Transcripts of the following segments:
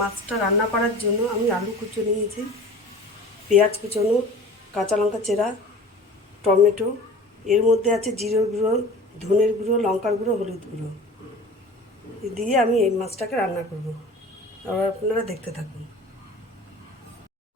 মাছটা রান্না করার জন্য আমি আলু কুচো নিয়েছি, পেঁয়াজ কুচোনো, কাঁচা লঙ্কা চেরা, টমেটো, এর মধ্যে আছে জিরের গুঁড়ো, ধনের গুঁড়ো, লঙ্কার গুঁড়ো, হলুদ গুঁড়ো দিয়ে আমি এই মাছটাকে রান্না করব। আর আপনারা দেখতে থাকুন।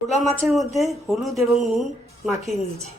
পোলা মাছের মধ্যে হলুদ এবং নুন মাখিয়ে নিয়েছি।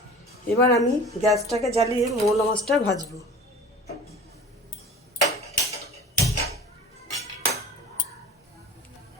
এবার আমি গ্যাসটাকে জ্বালিয়ে মোলা মাছটা ভাজবো।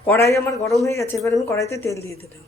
কড়াই আমার গরম হয়ে গেছে, এবার আমি কড়াইতে তেল দিয়ে দিলাম।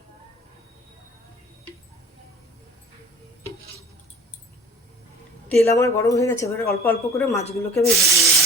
তেল আমার গরম হয়ে গেছে, এবার অল্প অল্প করে মাছগুলোকে আমি ভেজে নেব।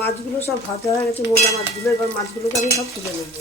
মাছগুলো সব ভাজা হয়ে গেছে, মোলা মাছগুলো। এবার মাছগুলোকে আমি সব তুলে নেব।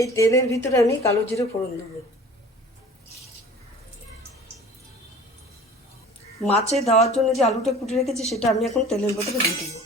এই তেলের ভিতরে আমি কালো জিরে ফোড়ন দেবো। মাছে দেওয়ার জন্য যে আলুটা কুটে রেখেছি সেটা আমি এখন তেলের ভিতরে দিয়ে দেবো।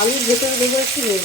আলুর ভেতরে দেবো একটু নুন।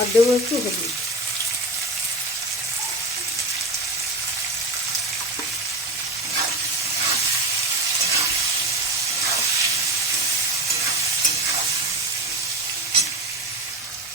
আর দেবো একটু হলুদ।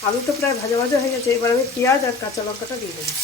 আলুটা প্রায় ভাজা ভাজা হয়ে গেছে, এবার আমি পেঁয়াজ আর কাঁচা লঙ্কাটা দিয়ে দেবো।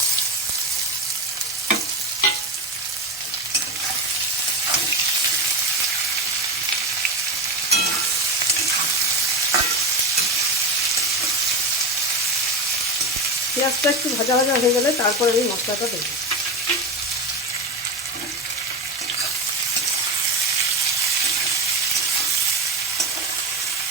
পেঁয়াজটা একটু ভাজা ভাজা হয়ে গেলে তারপর আমি মশলাটা দেবো।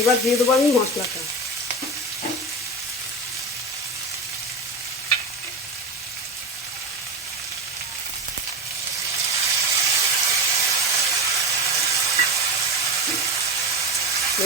এবার দিয়ে দেবো আমি মশলাটা।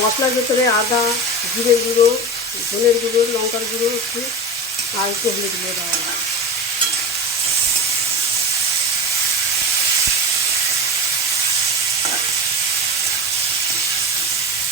মশলার ভেতরে আদা, জিরে গুঁড়ো, ধনের গুঁড়ো, লঙ্কার গুঁড়ো একটু, আর একটু হলুদ গুঁড়ো দেওয়া।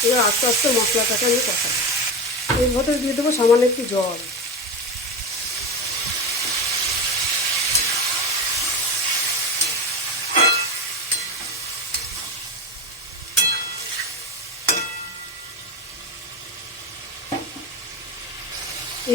এবার আস্তে আস্তে মশলাটাকে আমি কষাবো। এর ভেতরে দিয়ে দেবো সামান্য একটু জল।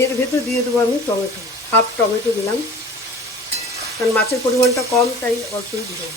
এর ভেতর দিয়ে দেবো আমি টমেটো, হাফ টমেটো দিলাম, কারণ মাছের পরিমাণটা কম তাই অল্পই দিলাম।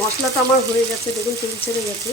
মশলাটা আমার হয়ে গেছে, দেখুন তেল ছেড়ে গেছে।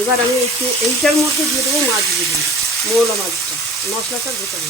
এবার আমি একটু এইটার মধ্যে দিয়ে দেবো মাছগুলো, মৌলা মাছটা মশলাটার ভেতরে।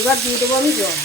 এবার দিয়ে দেবো আমি জল।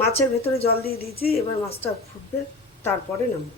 মাছের ভেতরে জল দিয়ে দিয়েছি, এবার মাছটা ফুটবে, তারপরে নামবো।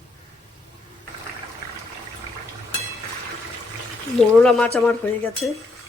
মৌলা মাছ আমার হয়ে গেছে,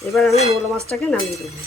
এবার আমি মৌলা মাছটাকে নামিয়ে দেবো।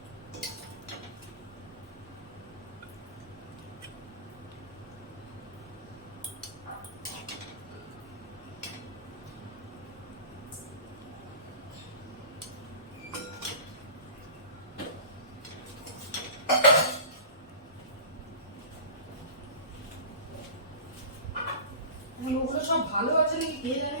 ওগুলো সব ভালো আছে নাকি কে জানে।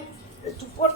একটু পর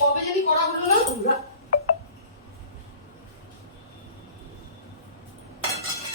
কবে জানি করা হলো না।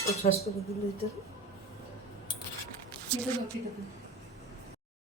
ও শ্বাস করে দিল এটা। খেতে দাও, খেতে দাও।